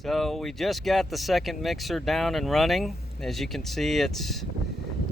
So we just got the second mixer down and running. As you can see, it's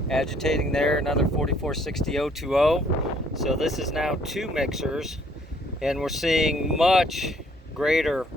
agitating there, another 4460-020. So this is now two mixers, and we're seeing much greater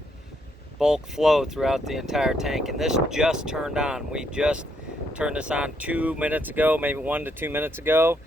bulk flow throughout the entire tank. And this just turned on. We just turned this on 2 minutes ago, maybe 1 to 2 minutes ago,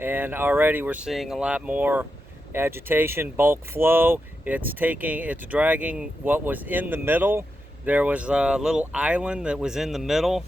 and already we're seeing a lot more agitation, bulk flow. It's dragging what was in the middle. There was a little island that was in the middle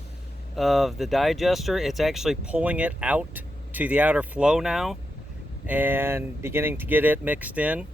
of the digester. It's actually pulling it out to the outer flow now and beginning to get it mixed in.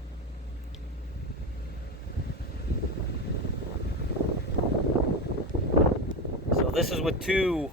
So this is with two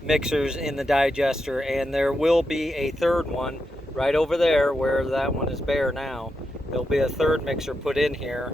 mixers in the digester, and there will be a third one right over there where that one is bare now. There'll be a third mixer put in here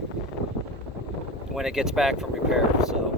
when it gets back from repair. So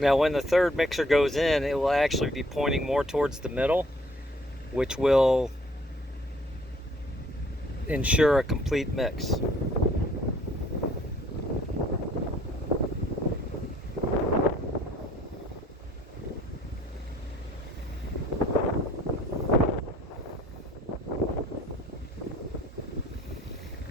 now when the third mixer goes in, it will actually be pointing more towards the middle, which will ensure a complete mix.